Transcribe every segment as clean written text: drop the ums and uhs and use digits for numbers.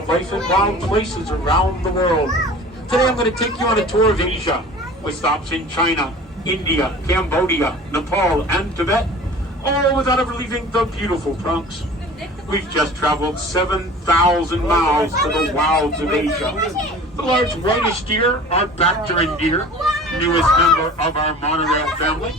wildlife and wild places around the world. Today I'm going to take you on a tour of Asia with stops in China, India, Cambodia, Nepal, and Tibet, all without ever leaving the beautiful Bronx. We've just traveled 7,000 miles to the wilds of Asia. The large whitish deer are Bactrian deer, newest member of our monorail family.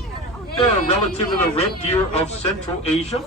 They're a relative of the red deer of Central Asia.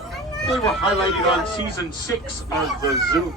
They were highlighted on season 6 of the zoo.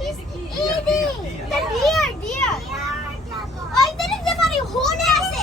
He's eating the deer. Oh, that is a very whole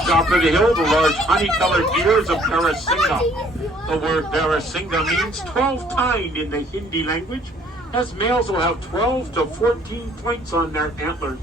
Top of the hill, the large honey-colored deer is a Barasinga. The word Barasinga means 12-tined in the Hindi language, as males will have 12 to 14 points on their antlers.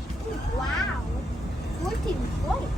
Wow. 14 points.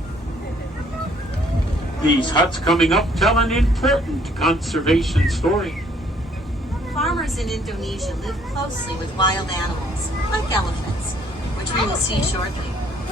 These huts coming up tell an important conservation story. Farmers in Indonesia live closely with wild animals, like elephants, which we will see shortly.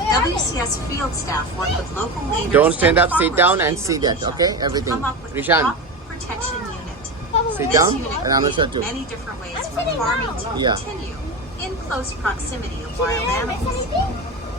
WCS field staff work with local leaders. Don't stand and up, sit farmers down in and see that, Indonesia okay? to Everything. come up with a Rishan. crop protection unit. Sit This down, unit and I'm gonna created too. many different ways for farming to Yeah. continue in close proximity of wild animals.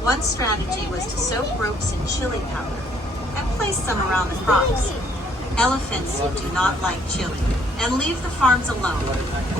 One strategy was to soak ropes in chili powder and place them around the crops. Elephants do not like chili and leave the farms alone,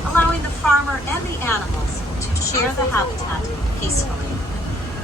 allowing the farmer and the animals to share the habitat peacefully.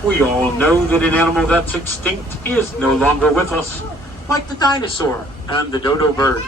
We all know that an animal that's extinct is no longer with us, like the dinosaur and the dodo bird.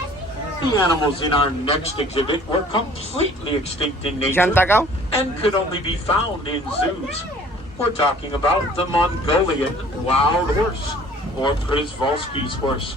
The animals in our next exhibit were completely extinct in nature Rishan, takaw. and could only be found in zoos. We're talking about the Mongolian wild horse, or Przewalski's horse.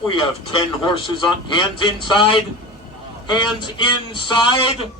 We have 10 horses on hands inside. Hands inside.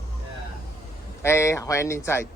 Hey, hand inside.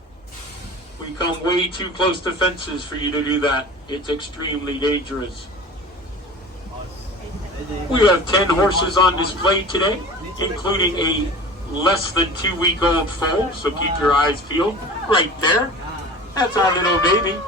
We come way too close to fences for you to do that. It's extremely dangerous. We have 10 horses on display today, including a less than 2-week-old foal, so keep your eyes peeled. Right there. That's our little baby,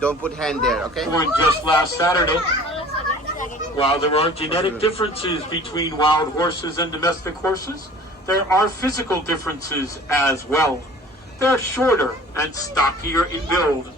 Don't put hand there, okay? born just last Saturday. While there are genetic differences between wild horses and domestic horses, there are physical differences as well. They're shorter and stockier in build.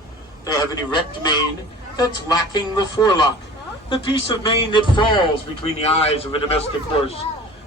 They have an erect mane that's lacking the forelock, the piece of mane that falls between the eyes of a domestic horse.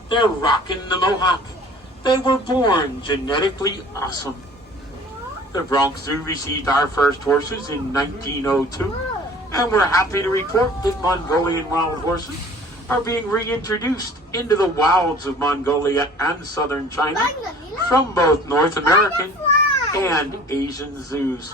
They're rocking the mohawk. They were born genetically awesome. The Bronx Zoo received our first horses in 1902, and we're happy to report that Mongolian wild horses are being reintroduced into the wilds of Mongolia and southern China from both North American and Asian zoos.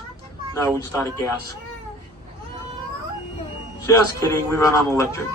No, we just out of gas. Just kidding, we run on electric.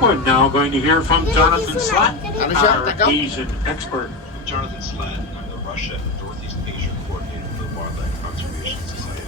We're now going to hear from Jonathan Slatt, our Asian expert. Jonathan Slatt, I'm the Russia and Northeast Asia coordinator for the Wildlife Conservation Society.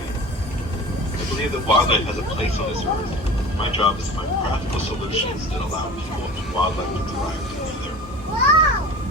I believe that wildlife has a place on this earth. My job is to find practical solutions that allow people and wildlife to thrive together.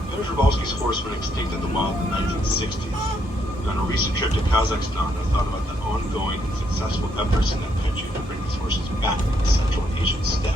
Peter Przewalski's horse went extinct in the wild in the 1960s. And on a recent trip to Kazakhstan, I thought about the ongoing and successful efforts in that country to bring these horses back to the Central Asian steppe.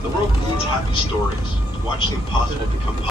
The world needs happy stories. To watch the impossible become possible.